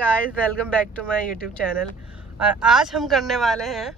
Guys welcome back to my YouTube channel. और आज हम करने वाले हैं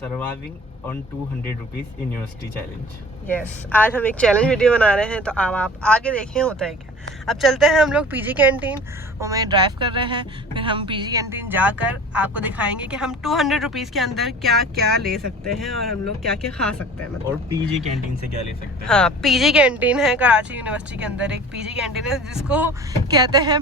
surviving on 200 rupees in university challenge. Yes, आज हम एक चैलेंज वीडियो बना रहे हैं, तो अब आप आगे देखें होता है क्या। अब चलते हैं हम लोग पीजी कैंटीन, वो मैं ड्राइव कर रहे हैं। फिर हम पीजी कैंटीन जाकर आपको दिखाएंगे कि हम 200 रुपीज़ के अंदर क्या क्या ले सकते हैं और हम लोग क्या क्या खा सकते हैं। मतलब और पीजी कैंटीन से क्या ले सकते हैं। हाँ, पीजी कैंटीन है कराची यूनिवर्सिटी के अंदर, एक पीजी कैंटीन है जिसको कहते हैं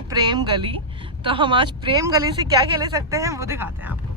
प्रेम गली। तो हम आज प्रेम गली से क्या क्या ले सकते हैं वो दिखाते हैं आपको।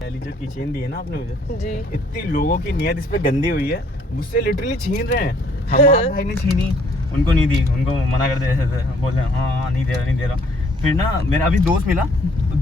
पहली जो किचन दी है ना आपने मुझे जी, इतनी लोगों की नियत इस पे गंदी हुई है, मुझसे लिटरली छीन रहे हैं। हमारे भाई ने छीनी, उनको नहीं दी, उनको मना कर दे, बोले हाँ नहीं दे रहा। फिर ना मेरा अभी दोस्त मिला,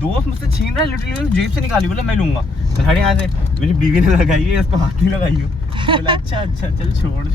दोस्त मुझसे छीन रहा है, लिटरली जेब से निकाली, बोला मैं लूंगा। हटे यहाँ से, मेरी बीवी ने लगाई है, इसको हाथ नहीं लगाई हो। बोला अच्छा चल छोड़।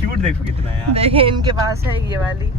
क्यूट देखो कितना है यार। देखिए इनके पास है ये वाली,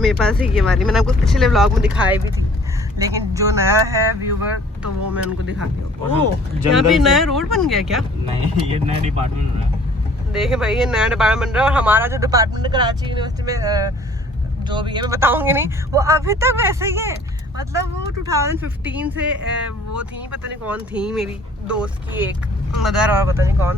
मेरे पास है ये वाली। मैंने आपको पिछले व्लॉग में दिखाई भी थी, लेकिन जो नया है व्यूवर तो वो मैं उनको दिखाती हूँ। ओह, यहाँ पे नया रोड बन गया क्या? नहीं, ये नया डिपार्टमेंट बन रहा है। देखिए भाई, ये नया डिपार्टमेंट बन रहा है। और हमारा जो डिपार्टमेंट है कराची यूनिवर्सिटी में जो भी है मैं बताऊंगी नहीं, वो अभी तक वैसे ही है। मतलब वो 2015 से वो थी, पता नहीं कौन थी, मेरी दोस्त की एक मदर और पता नहीं कौन,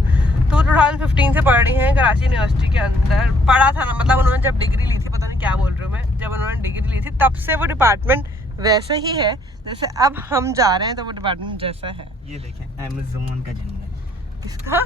तो 2015 से पढ़ रही हैं कराची यूनिवर्सिटी के अंदर। पढ़ा था ना, मतलब उन्होंने जब डिग्री ली थी, पता नहीं क्या बोल रही हूँ मैं, जब उन्होंने डिग्री ली थी तब से वो डिपार्टमेंट वैसे ही है जैसे अब हम जा रहे हैं, तो वो डिपार्टमेंट जैसा है। ये देखें, अमेज़न का जंगल। किसका?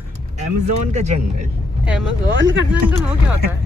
अमेज़न का जंगल। अमेज़न का जंगल वो क्या होता है?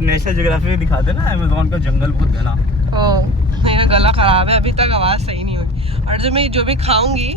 नेशनल ज्योग्राफी में दिखाते ना, अमेज़न का जंगल बहुत घना। ओह, मेरा गला खराब है, अभी तक आवाज़ सही नहीं हुई। और जो भी खाऊंगी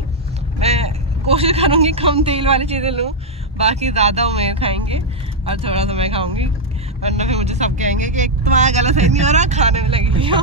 मैं कोशिश करूंगी कम तेल वाली चीज़ें लूँ, बाकी ज़्यादा उमेर खाएंगे और थोड़ा सा मैं खाऊंगी, वरना फिर मुझे सब कहेंगे कि तुम्हारा गला सही नहीं हो रहा, खाने में लगी हुई हो।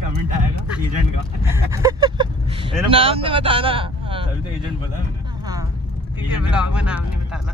कमेंट आएगा एजेंट का। नाम नहीं बताना। हाँ, तभी तो एजेंट बोला मैंने। हाँ, क्योंकि ब्लॉग में नाम नहीं बताना।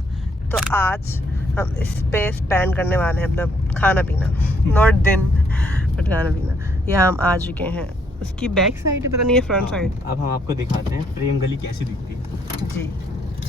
तो आज हम इस पे स्पेंड करने वाले हैं अपना खाना पीना, नॉट दिन बट खाना पीना। यहाँ हम आ चुके हैं, उसकी बैक साइड है, पता नहीं है फ्रंट साइड। अब हम आपको दिखाते हैं प्रेम गली कैसी दिखती है। जी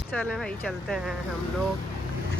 चलें भाई, चलते हैं हम लोग।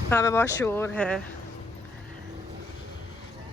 यहाँ पे बहुत शोर है,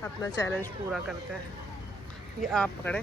अपना चैलेंज पूरा करते हैं। ये आप पकड़े।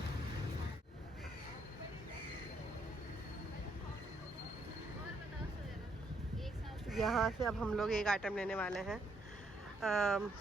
यहाँ से अब हम लोग एक आइटम लेने वाले हैं।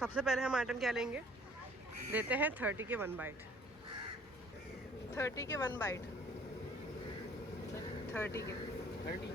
सबसे पहले हम आइटम क्या लेंगे, लेते हैं 30 के 1 बाइट। 30 के 1 बाइट, 30 के 30।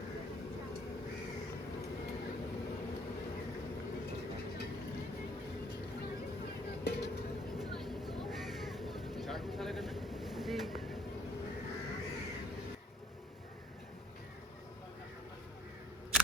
जी।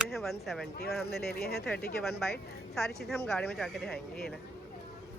हैं 170 और हमने ले लिए हैं 30 के 1 बाइट। सारी चीज़ें हम गाड़ी में जाके दिखाएंगे। ये ना,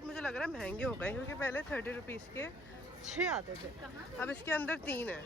मुझे लग रहा है महंगे हो गए, क्योंकि पहले 30 रुपीज़ के 6 आते थे, अब इसके अंदर 3 है।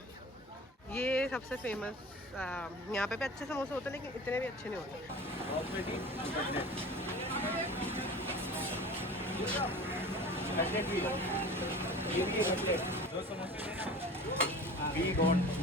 ये सबसे फेमस, यहाँ पे भी अच्छे समोसे होते हैं, लेकिन इतने भी अच्छे नहीं होते।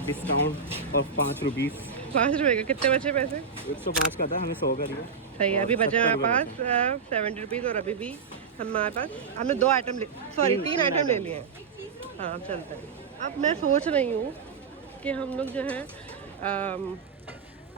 Discount of 5 rupees. 5 रुपये का कितने बचे पैसे? 105 का था, हमें 100 का दिया। सही है, अभी बचे हमारे पास 70 रुपीज़। और अभी भी हमारे पास, हमने 2 आइटम सॉरी 3 आइटम ले लिए हैं। हाँ, अब चलते हैं। अब मैं सोच रही हूँ कि हम लोग जो है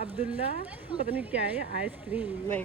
अब्दुल्ला पता नहीं क्या है, आइसक्रीम नहीं,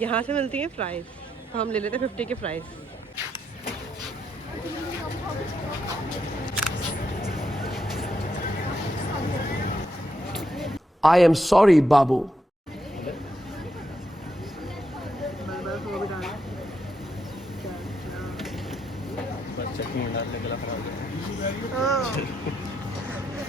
यहाँ से मिलती है फ्राइज़, तो हम ले लेते हैं 50 के fries. I am sorry, Babu.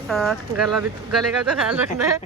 हाँ, गले का तो ख्याल रखना है।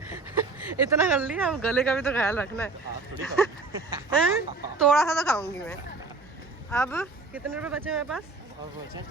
इतना कर लिया, अब गले का भी तो ख्याल रखना है। हैं? थोड़ा सा तो खाऊंगी मैं। अब कितने रुपए बचे मेरे पास?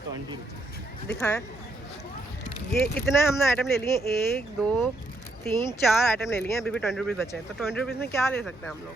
20 दिखाएं। ये इतने हमने आइटम ले लिए, 1 2 3 4 आइटम ले लिए, अभी भी 20 रुपीज़ बचे हैं। तो 20 रुपीज़ में क्या ले सकते हैं हम लोग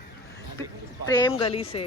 प्रेम गली से?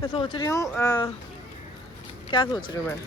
मैं सोच रही हूँ, क्या सोच रही हूँ मैं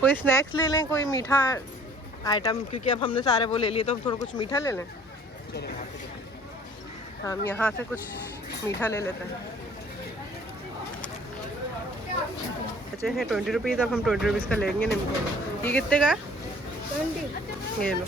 कोई स्नैक्स ले लें, कोई मीठा आइटम, क्योंकि अब हमने सारे वो ले लिए, तो हम थोड़ा कुछ मीठा ले लें। हम यहाँ से कुछ मीठा ले लेते हैं। बचे हैं 20 रुपीज़। अब हम 20 रुपीज़ का लेंगे निम्को। ये कितने का है? 20। ये लो,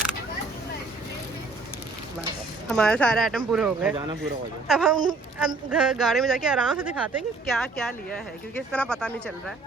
बस हमारे सारे आइटम पूरे हो गए। जाना पूरा हो गया। अब हम गाड़ी में जाके आराम से दिखाते हैं कि क्या क्या लिया है, क्योंकि इस तरह पता नहीं चल रहा है।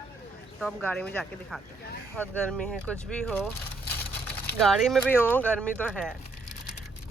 तो हम गाड़ी में जाके दिखाते हैं। बहुत गर्मी है, कुछ भी हो, गाड़ी में भी हो, गर्मी तो है।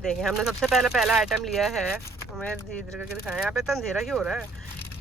देखिए हमने सबसे पहला आइटम लिया है। हमें धीरे करके दिखाएं। यहाँ पे इतना अंधेरा क्यों हो रहा है?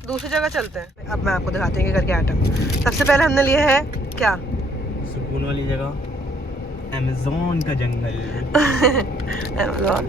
दूसरी जगह चलते हैं। अब मैं आपको दिखाती हूँ कि करके आइटम। सबसे पहले हमने लिया है क्या? सुकून वाली जगह, अमेज़न का जंगल। अमेज़न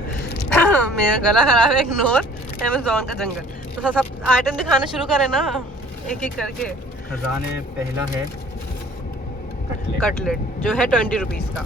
मेरा गला खराब है, इग्नोर। अमेज़न का जंगल। तो सब आइटम दिखाना शुरू करें ना, एक एक करके। खजाने पहला है कटलेट जो है 20 रुपीज़ का।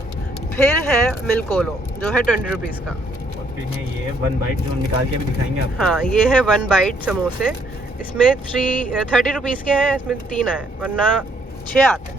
फिर है मिल्कोलो जो है 20 रुपीज़ का। और फिर है ये 1 बाइट जो हम निकाल के अभी दिखाएंगे आपको। हाँ, ये है 1 बाइट समोसे। इसमें 30 रुपीज़ के हैं, इसमें 3 आए, वरना 6 आते हैं।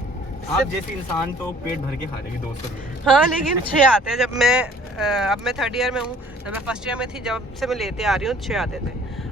आप जैसे इंसान तो पेट भर के खा लेगी 200 रुपये। हाँ, लेकिन 6 आते हैं। जब मैं अब मैं 3rd ईयर में हूँ, जब मैं 1st ईयर में थी, जब से मैं लेते आ रही हूँ, 6 आते थे।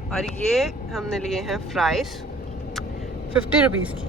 और ये हमने लिए हैं फ्राइज 50 रुपीज़ की।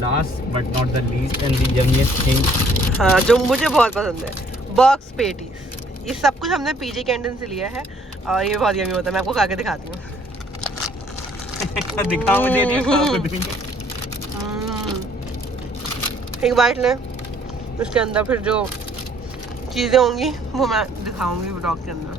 Last but not the least and the yummiest thing, हाँ, जो मुझे बहुत पसंद है, बॉक्स पेटीज। ये सब कुछ हमने पीजी कैंटीन से लिया है और ये बहुत यम्मी होता है। मैं आपको खा के दिखाती हूँ। दिखाओ मुझे, एक बाइट लें, उसके अंदर फिर जो चीज़ें होंगी वो मैं दिखाऊंगी ब्लॉग के अंदर।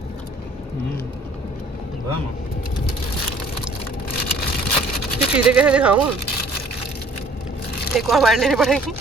ये चीज़ें कैसे दिखाऊँ? एक और बाइट लेनी पड़ेगी।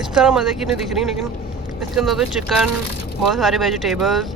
इस तरह मज़े की नहीं दिख रही, लेकिन इसके अंदर तो चिकन, बहुत सारे वेजिटेबल्स,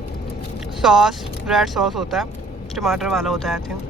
सॉस, रेड सॉस होता है, टमाटर वाला होता है आई थिंक।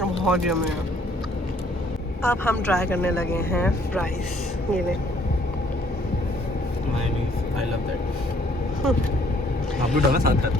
बहुत यम्मी है। अब हम ट्राई करने लगे हैं फ्राइज। ये ले, आई लव दैट। आप भी डालना साथ साथ।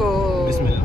ओह, बिस्मिल्लाह।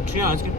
अच्छी है आज की।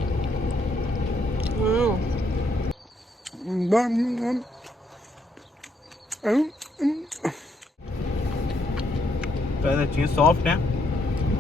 पहले अच्छी है, सॉफ्ट है,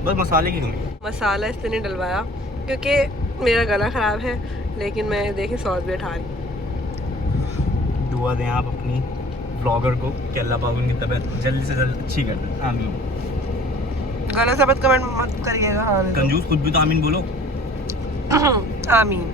बस मसाले की कमी। मसाला इससे नहीं डलवाया क्योंकि मेरा गला ख़राब है, लेकिन मैं देखिए सॉस भी उठा रही। दुआ दें आप अपनी ब्लॉगर को कि अल्लाह पाक उनकी तबीयत जल्दी से जल्द अच्छी कर दे। आमीन। गला से मत कमेंट मत करिएगा। हाँ, कंजूस खुद भी तो आमीन बोलो। आमीन।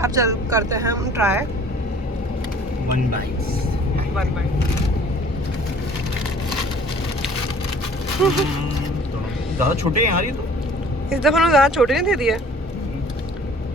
अब चल करते हैं हम ट्राई। 1 बाइट। ज़्यादा छोटे हैं यार ये तो। इस दफ़ा ना ज़्यादा छोटे नहीं दे दिए।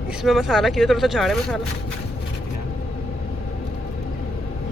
इसमें मसाला क्यों थोड़ा सा झाड़े मसाला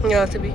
यहाँ से भी।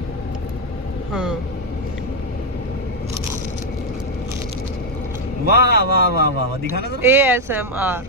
वाह वाह वाह वाह, दिखाना जरा। ASMR।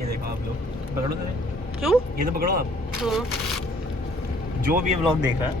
ये देखो आप लोग, पकड़ो जरा। क्यों? ये तो पकड़ो आप। जो भी ये व्लॉग देख रहा है,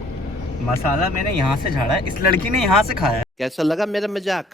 मसाला मैंने यहाँ से झाड़ा है, इस लड़की ने यहाँ से खाया है। कैसा लगा मेरा मजाक?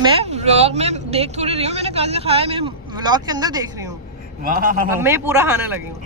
मैं व्लॉग में देख थोड़ी रही हूँ, मैंने कहाँ से खाया, मेरे व्लॉग के अंदर देख रही हूँ। वाह, अब मैं पूरा खाने लगी हूँ।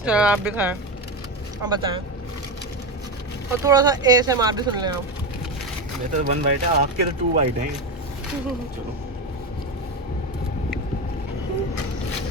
चलो आप भी खाएं, अब बताएं, और थोड़ा सा ASMR भी सुन लें आप। मेरे तो 1 बाइट है, आपके तो 2 बाइट हैं। चलो,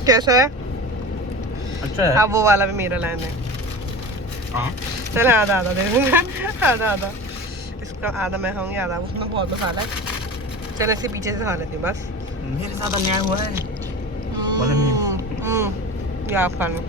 कैसा है? अच्छा है। अब वो वाला भी मेरा लाइन है। हाँ, चल आधा आधा दे दूँगा। आधा इसका आधा मैं खाऊंगी, आधा उसमें बहुत मसाला है। चल ऐसे पीछे से खा लेती हूँ बस। मेरे साथ अन्याय हुआ है। ये आप खा लो।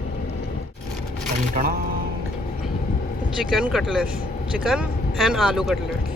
चिकन कटलेट्स, चिकन एंड आलू कटलेट्स।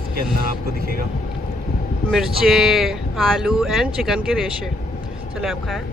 इसके अंदर आपको दिखेगा मिर्चे, आलू एंड चिकन के रेशे। चले आप खाएं।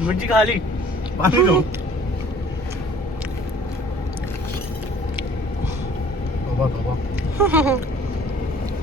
मिर्ची खा ली, पानी दो।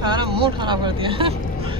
सारा मूड खराब कर दिया।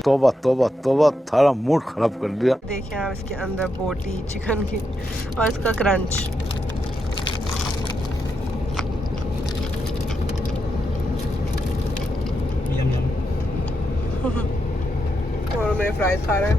तौबा तौबा तौबा, थारा मूड खराब कर दिया। देखिए आप इसके अंदर बोटी चिकन की और इसका क्रंच। यम यम। और मेरे फ्राइज खा रहे हैं,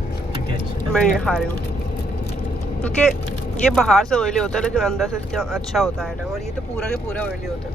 मैं ये खा रही हूँ। क्योंकि ये बाहर से ऑयली होता है लेकिन अंदर से इसका अच्छा होता है आइटम, और ये तो पूरा के पूरा ऑयली होता है।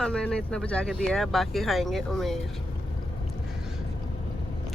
अब मैंने इतना बचा के दिया है, बाकी खाएंगे उमेर।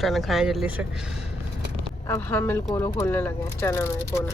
चलो खाएं जल्दी से। अब हम मिल्कोलो खोलने लगे। चलो मेरे कोलो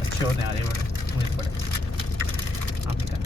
अच्छे होने आ रहे बड़े, मुझे बड़े आप निकाल।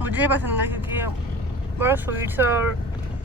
मुझे पसंद है क्योंकि ये बड़ा स्वीट सा और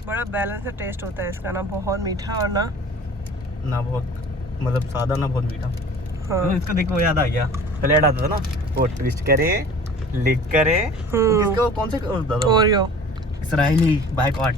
बड़ा बैलेंस सा टेस्ट होता है इसका, ना बहुत मीठा और ना बहुत मतलब सादा, ना बहुत मीठा। हाँ। इसको देखो याद आ गया, पहले ऐड आता था ना वो ट्विस्ट करे लिक करे, किसका कौन से दादा ओरियो इसराइली बायकॉट।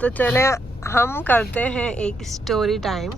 तो चले हम करते हैं एक स्टोरी टाइम।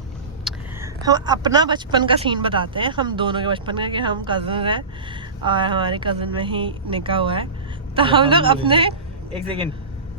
हम अपना बचपन का सीन बताते हैं, हम दोनों के बचपन का, कि हम कज़न हैं और हमारे कज़न में ही निकाह हुआ है। तो हम लोग अपने एक सेकेंड,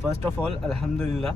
फर्स्ट ऑफ ऑल अल्हम्दुलिल्लाह,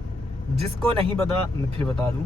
जिसको नहीं पता मैं फिर बता दूं,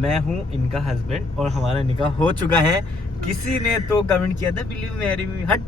मैं हूं इनका हस्बैंड और हमारा निकाह हो चुका है। किसी ने तो कमेंट किया था बिलीव मैरी मी, हट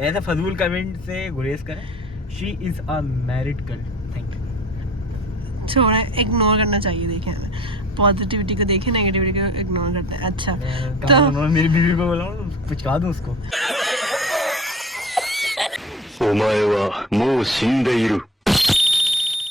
ऐसा फजूल कमेंट से गुरेज करें। She is a married girl. Thank you. छोड़े, इग्नोर करना चाहिए। देखें हमें पॉजिटिविटी को देखें, नेगेटिविटी को इग्नोर करते हैं। अच्छा तो मेरी बीवी को बोला पुचका दूं उसको।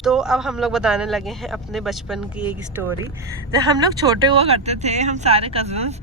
तो अब हम लोग बताने लगे हैं अपने बचपन की एक स्टोरी। जब हम लोग छोटे हुआ करते थे, हम सारे कजन्स,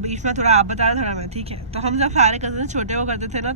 बीच में थोड़ा आप बता रहे थोड़ा मैं, ठीक है। तो हम जब सारे कजन छोटे हुआ करते थे ना,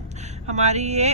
हमारी ये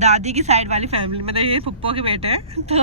दादी की साइड वाली फैमिली, मतलब ये पप्पो के बेटे हैं, तो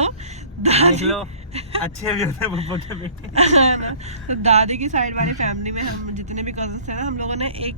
दादी अच्छे भी होते हैं पप्पो के बेटे। तो दादी की साइड वाली फैमिली में हम जितने भी कजन थे ना, हम लोगों ने एक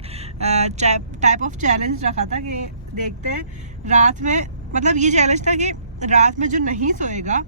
टाइप ऑफ चैलेंज रखा था कि देखते हैं रात में, मतलब ये चैलेंज था कि रात में जो नहीं सोएगा,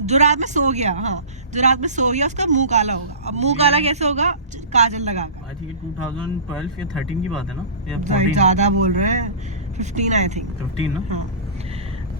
जो रात में सो गया, हाँ जो रात में सो गया उसका मुंह काला होगा। अब मुंह काला कैसे होगा? काजल लगाकर। आई थिंक 2012 या 13 की बात है ना, या 14? ज्यादा बोल रहे हैं, 15 आई थिंक। 15 ना? हाँ,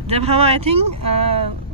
जब हम आई थिंक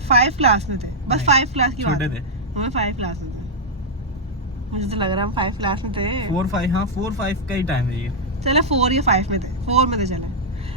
5 क्लास में थे, बस 5 क्लास की बात छोटे थे हम 5 क्लास में थे। मुझे तो लग रहा है हम 5 क्लास में थे। 4-5, हाँ 4-5 का ही टाइम है ये। चले 4 या 5 में थे, 4 में थे। चले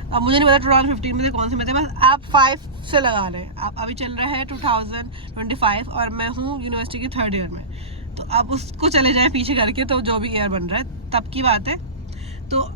अब मुझे नहीं पता 2015 में थे कौन से में थे, बस आप 5 से लगा रहे हैं। आप अभी चल रहा है 2025 और मैं हूँ यूनिवर्सिटी के 3rd ईयर में। तो अब उसको चले जाएं पीछे करके, तो जो भी ईयर बन रहा है तब की बात है। तो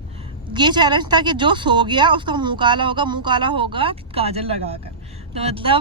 ये चैलेंज था कि जो सो गया उसका मुंह काला होगा काजल लगाकर। तो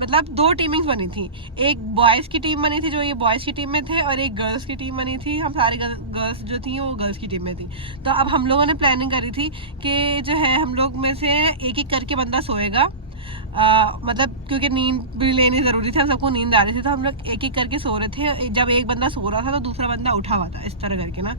मतलब 2 टीमिंग्स बनी थी, एक बॉयज़ की टीम बनी थी जो ये बॉयज़ की टीम में थे, और एक गर्ल्स की टीम बनी थी। हम सारी गर्ल्स जो थी वो गर्ल्स की टीम में थी। तो अब हम लोगों ने प्लानिंग करी थी कि जो है हम लोग में से एक एक करके बंदा सोएगा, मतलब क्योंकि नींद भी लेनी ज़रूरी थी, हम सबको नींद आ रही थी, तो हम लोग एक एक करके सो रहे थे। जब एक बंदा सो रहा था तो दूसरा बंदा उठा हुआ था, इस तरह करके ना।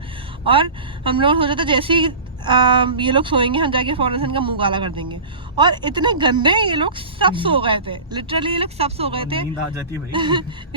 और हम लोग सोचा था जैसे ही ये लोग सोएंगे हम जाके फौरन इनका मुंह काला कर देंगे। और इतने गंदे ये लोग सब सो गए थे, लिटरली ये लोग सब सो गए थे। नींद आ जाती है भाई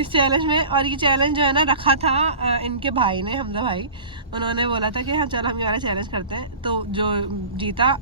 इस चैलेंज में। और ये चैलेंज जो है ना रखा था इनके भाई ने, हमजा भाई, उन्होंने बोला था कि हाँ चलो हम ये वाला चैलेंज करते हैं। तो जो जीता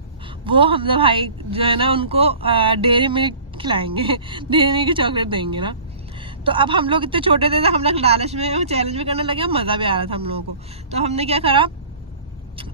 वो हमजा भाई जो है ना उनको डेयरी मिल्क खिलाएंगे, डेयरी मिल्क की चॉकलेट देंगे ना। तो अब हम लोग इतने छोटे थे तो हम लोग लालच में वो चैलेंज भी करने लगे, मज़ा भी आ रहा था हम लोगों को। तो हमने क्या करा,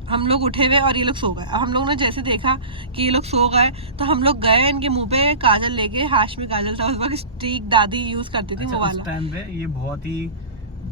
हम लोग उठे हुए और ये लोग सो गए। हम लोग ने जैसे देखा कि ये लोग सो गए तो हम लोग गए इनके मुंह पे काजल लेके, हाशमी काजल था उस वक्त, स्टिक दादी यूज करती थी वो वाला। उस टाइम पे ये बहुत ही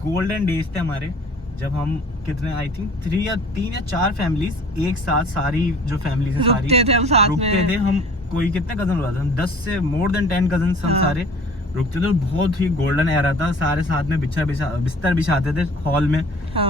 गोल्डन डेज थे हमारे, जब हम कितने आई थिंक 3 या 4 फैमिलीज एक साथ, सारी जो फैमिलीज है सारी रुकते थे हम साथ रुकते में। थे। हम कोई कितने कजन हुआ था, हम 10 से मोर देन 10 कजन हम सारे रुकते थे। बहुत ही गोल्डन एरा था, सारे साथ में बिस्तर बिछाते थे हॉल में।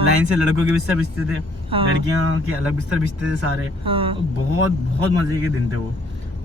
लाइन से लड़कों के बिस्तर बिछते थे, लड़कियां के अलग बिस्तर बिछते थे सारे। बहुत बहुत मजे के दिन थे वो।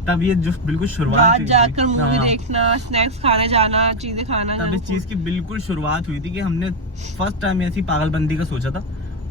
तब ये जो बिल्कुल शुरुआत जाकर मूवी देखना, स्नैक्स खाने जाना, चीजें खाना, तब इस चीज की बिल्कुल शुरुआत हुई थी कि हमने फर्स्ट टाइम ऐसी पागलबंदी का सोचा था।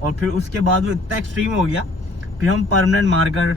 और फिर उसके बाद वो इतना एक्सट्रीम हो गया, फिर हम परमानेंट मार्कर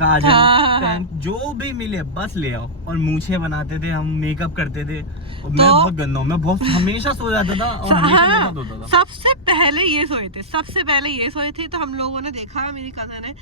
काजल, हाँ। पेन, जो भी मिले बस ले आओ। और मूछे बनाते थे हम, मेकअप करते थे। और मैं तो- बहुत गंदा हूँ, मैं बहुत हमेशा सो जाता था और हमेशा मेरे साथ होता था। सबसे पहले ये सोए थे, सबसे पहले ये सोए थे। तो हम लोगों ने देखा, मेरी कजन है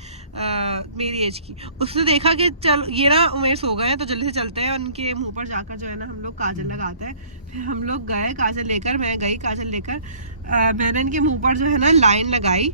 मेरी एज की, उसने देखा कि चल ये ना उमेर सो गए हैं तो जल्दी से चलते हैं, उनके मुंह पर जाकर जो है ना हम लोग काजल लगाते हैं। फिर हम लोग गए काजल लेकर, मैं गई काजल लेकर, मैंने इनके मुंह पर जो है ना लाइन लगाई।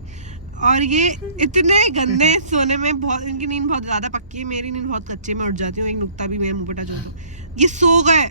और ये इतने गंदे सोने में, बहुत इनकी नींद बहुत ज्यादा पक्की है, मेरी नींद बहुत कच्ची है, मैं उठ जाती हूँ, एक नुक्ता भी मेरे मुंह पर टच होता है। ये सो गए,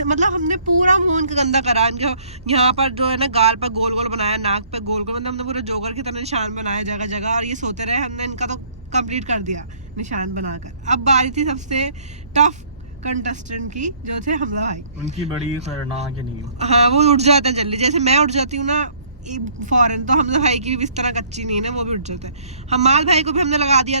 मतलब हमने पूरा मुंह इनका गंदा करा। इनका यहाँ पर जो है ना गाल पर गोल गोल बनाया, नाक पे गोल गोल, मतलब हमने पूरा जोकर की तरह निशान बनाया जगह जगह। और ये सोते रहे, हमने इनका तो कंप्लीट कर दिया निशान बनाकर। अब बारी थी सबसे टफ कंटेस्टेंट की, जो थे हमजा भाई। उनकी बड़ी खतरनाक नींद। हाँ, वो उठ जाते हैं जल्दी, जैसे मैं उठ जाती हूँ ना फौरन, तो हमजा भाई की भी इस तरह कच्ची नींद है, वो भी उठ जाता है। हमाल भाई को भी हमने लगा दिया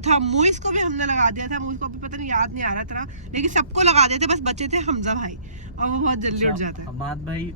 था, मुइस को भी हमने लगा दिया था, मुइस को भी पता नहीं याद नहीं आ रहा था, लेकिन सबको लगा दिए थे, बस बचे थे हमजा भाई, और वो बहुत जल्दी उठ जाता है। हमाद भाई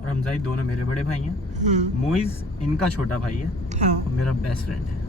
और हमजा भाई दोनों मेरे बड़े भाई हैं। मोइज इनका छोटा भाई है, हाँ। और मेरा बेस्ट फ्रेंड है।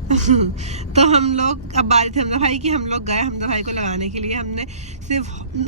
तो हम लोग, अब बारी थी हमजा भाई की, हम लोग गए हमजा भाई को लगाने के लिए। हमने सिर्फ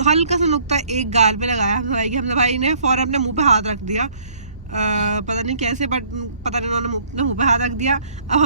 हल्का सा नुक्ता एक गाल पे लगाया हमजा भाई की। हमजा भाई ने फौरन अपने मुंह पे हाथ रख दिया, पता नहीं कैसे, बट पता नहीं उन्होंने मुंह पे हाथ रख दिया। अब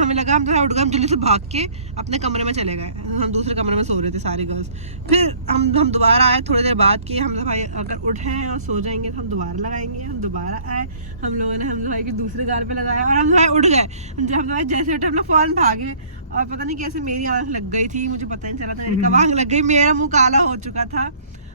हमें लगा हम उठ गए, हम जल्दी से भाग के अपने कमरे में चले गए। हम दूसरे कमरे में सो रहे थे सारे गर्ल्स। फिर हम दोबारा आए थोड़ी देर बाद कि हम भाई अगर उठे और सो जाएंगे तो हम दोबारा लगाएंगे। हम दोबारा आए, हम लोगों ने हम भाई के दूसरे गाल पे लगाया, और हम भाई उठ गए। हम भाई जैसे उठे हम लोग फौरन भागे, और पता नहीं कैसे मेरी आंख लग गई थी, मुझे पता नहीं चला था मेरी कब आंख लग गई, मेरा मुंह काला हो चुका था।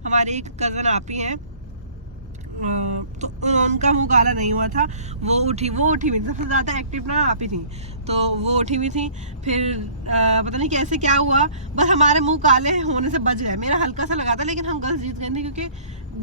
हमारी एक कजन आपी है, तो उनका मुंह काला नहीं हुआ था, वो उठी भी सबसे ज्यादा एक्टिव ना आप ही थी, तो वो उठी भी थी। फिर पता नहीं कैसे क्या हुआ, बस हमारे मुंह काले होने से बच गए। मेरा हल्का सा लगा था, लेकिन हम गर्ल्स जीत गए थे, क्योंकि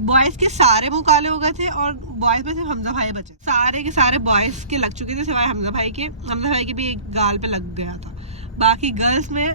बॉयज के सारे मुंह काले हो गए थे, और बॉयज में सिर्फ हमजा भाई बचे। सारे के सारे बॉयज के लग चुके थे सिवाय हमजा भाई के। हमजा भाई के भी एक गाल पे लग गया था, बाकी गर्ल्स में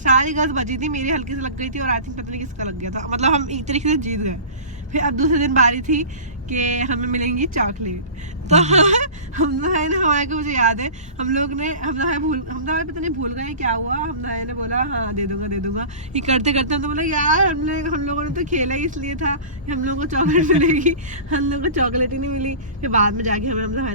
सारी गर्ल्स बची थी, मेरी हल्की से लग गई थी, और आई थिंक पता नहीं किसका लग गया था, मतलब हम एक तरीके से जीत गए। फिर अब दूसरे दिन बारी थी कि हमें मिलेंगी चॉकलेट, तो हमजा भाई ने, हमारे को मुझे याद है, हम लोग ने, हमजा भाई पता नहीं भूल गए क्या हुआ, हमजा भाई ने बोला हाँ दे दूंगा। ये करते करते हम तो बोला यार हम लोगों ने तो खेला ही इसलिए था कि हम लोगों को चॉकलेट मिलेगी, हम लोग को चॉकलेट ही नहीं मिली। फिर बाद में जाके हमें हमजा भाई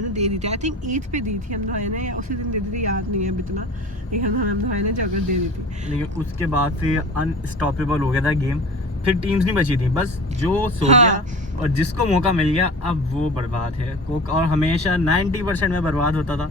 ने दे दी थी, आई थिंक ईद पे दी थी हमजा भाई ने, उसी दिन दे दी थी, याद नहीं है अब इतना, लेकिन हमजा भाई ने चॉकलेट दे दी थी। लेकिन उसके बाद से अनस्टॉपेबल हो गया था गेम, फिर टीम्स नहीं बची थी, बस जो सो हाँ। गया और जिसको मौका मिल गया अब वो बर्बाद है। और हमेशा 90% में बर्बाद होता था।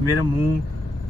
मेरा मुंह,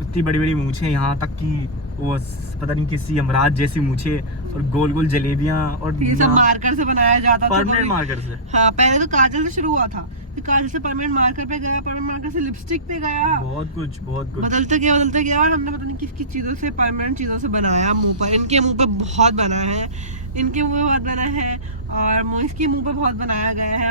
इतनी बड़ी बड़ी मूछें, यहाँ तक कि वो पता नहीं किसी यमराज जैसी मूछें, और गोल गोल जलेबियां, और ये सब मार्कर से बनाया जाता था, परमानेंट मार्कर से। हाँ, पहले तो काजल से शुरू हुआ था, फिर काजल से परमानेंट मार्कर पे गया, परमानेंट मार्कर से लिपस्टिक पे गया, बहुत कुछ बदलते गया, और हमने पता नहीं किस किस चीजों से, परमानेंट चीजों से बनाया मुंह पर। इनके मुंह पर बहुत बना है, इनके मुंह पे बहुत बना है, और मोइस के मुंह पे बहुत बनाया गया है।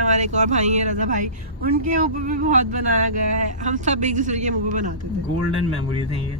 हमारे एक और भाई है रजा भाई, उनके मुंह पे भी बहुत बनाया गया है। हम सब एक दूसरे के मुंह पे बनाते थे। गोल्डन मेमोरीज हैं ये,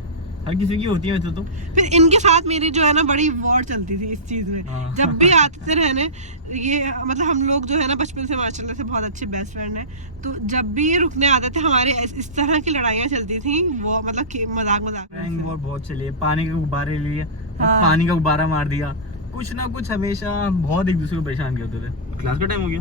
हर किसी की होती है वैसे तो। फिर इनके साथ मेरी जो है ना बड़ी वॉर चलती थी इस चीज में। हाँ। जब भी आते थे रहने, ये मतलब हम लोग जो है ना बचपन से माशाल्लाह से बहुत अच्छे बेस्ट फ्रेंड हैं, तो जब भी ये रुकने आते थे हमारे इस तरह की लड़ाइयाँ चलती थी, वो मतलब मजाक रैंक वॉर बहुत चले, पानी के गुब्बारे लिए, हाँ। पानी का गुब्बारा मार दिया, कुछ ना कुछ हमेशा बहुत एक दूसरे को परेशान करते थे। क्लास का टाइम हो गया,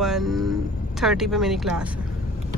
1:30 पे मेरी क्लास है।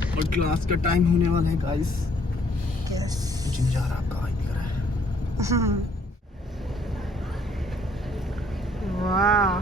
और क्लास का टाइम होने वाला है गाइस। यस। कुछ नहीं जा रहा, आपका भाई दिख रहा है। वाह,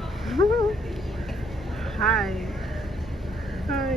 हाय हाय,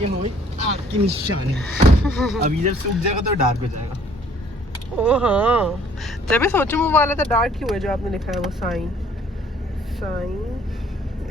ये हुई आग की निशानी। अब इधर सूख जाएगा तो डार्क हो जाएगा। ओ हाँ, जब मैं सोचूं वो वाला था डार्क क्यों है जो आपने लिखा है, वो साइन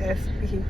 SP।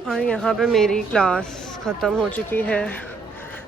और यहाँ पे मेरी क्लास ख़त्म हो चुकी है,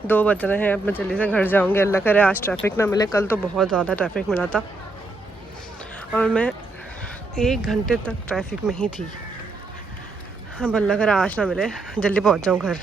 2 बज रहे हैं। अब मैं जल्दी से घर जाऊँगी, अल्लाह करे आज ट्रैफिक ना मिले। कल तो बहुत ज़्यादा ट्रैफिक मिला था, और मैं 1 घंटे तक ट्रैफिक में ही थी। अब अल्लाह करे आज ना मिले, जल्दी पहुँच जाऊँ घर।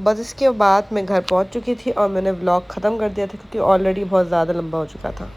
बस इसके बाद मैं घर पहुँच चुकी थी, और मैंने व्लॉग ख़त्म कर दिया था, क्योंकि ऑलरेडी बहुत ज़्यादा लंबा हो चुका था।